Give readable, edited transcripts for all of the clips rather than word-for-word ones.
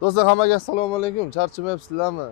Do'stlar, hammaga assalomu alaykum. Charchamayapsizlarmi?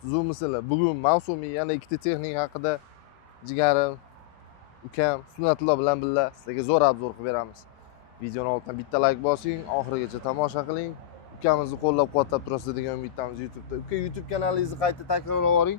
Tuzukmisizlar? Bugun mavsumiy yana ikkita texnika haqida jigarim, ukam Sunnatullo bilan birga sizlarga zo'r obzor qilib beramiz. Videoni oldidan bitta like bosing, oxirigacha tomosha qiling. Ukamizni qo'llab-quvvatlab turasiz degan umiddamiz YouTube'da. Uka, YouTube kanalingizni qayta takrorlab yuboring.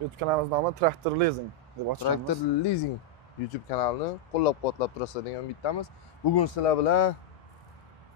YouTube kanalimiz nomi Traktor Leasing deb ochganmiz. Traktor Leasing YouTube kanalini qo'llab-quvvatlab turasiz degan umiddamiz. Bugun sizlar bilan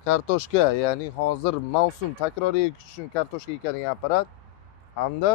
kartoshka, ya'ni hozir mavsum takroriy ekish uchun kartoshka ekadigan apparat hamda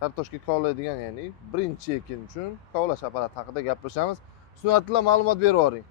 kartoshka kovlaydigan, ya'ni birinchi ekin uchun kovlash apparati haqida gaplashamiz. Sunnatullo, ma'lumot berib yuboring.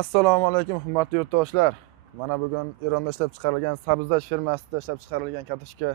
Assalomu alaykum hurmatli yurtdoshlar. Mana bugun Eronda ishlab chiqarilgan Sabzdash firmasida ishlab chiqarilgan kartoshka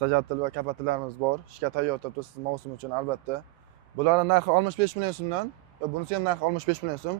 sajatil va kapatilarimiz bor. Ishga tayyor turibdi siz mavsum uchun albatta. Bularning narxi 65 million so'mdan va bunisi ham narxi 65 million so'm.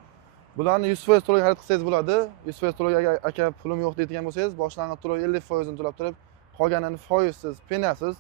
Bularni 100% to'lov xarid qilsangiz bo'ladi. 100% to'lov aka pulim yo'q deydigan bo'lsangiz, boshlang'ich to'lov 50% ni to'lab turib, qolganini foizsiz, penasiz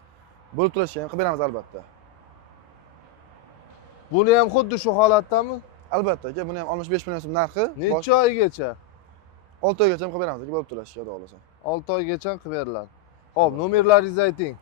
bo'lib turishni ham qilib beramiz albatta. Buni ham xuddi shu holatdami? Albatta aka, buni ham 65 million so'm narxi. Necha oygacha? 6 oygacha ham qilib beramiz aka, bo'lib turish, xudo xolasa. 6 oygacha qilib beriladi. Xo'p, nomerlaringizni ayting.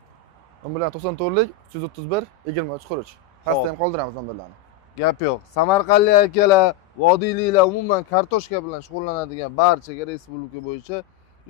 Nomerlar 94lik 331 23 Xuruj. Pastda ham qoldiramiz nomerlarni. Gap yo'q. Samarqandlik akalar, vodiyliklar, umuman kartoshka bilan shug'ullanadigan barchaga respublika bo'yicha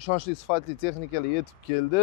ishonchli sifatli texnikalar yetib keldi.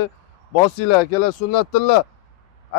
Bosinglar akalar, Sunnatullo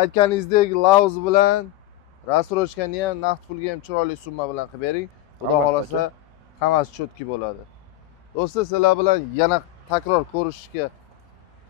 aytganingizdek lavz bilan rasrochkani ham naqd pulga ham chiroyli summa bilan qilib bering. Xudo xolasa hammasi chotki bo'ladi. Do'stlar, sizlar bilan yana takror ko'rishishga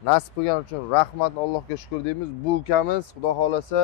nasib qilgani uchun rahmat, Allohga shukr deymiz. Bu ukamiz xudo xolasa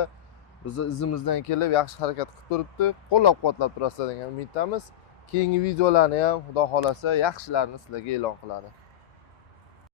bizni izimizdan kelib yaxshi harakat qilib turibdi. Qo'llab-quvvatlab turasizlar degan umiddamiz. Keyingi videolarni ham xudo xolasa yaxshilarini sizlarga e'lon qiladi.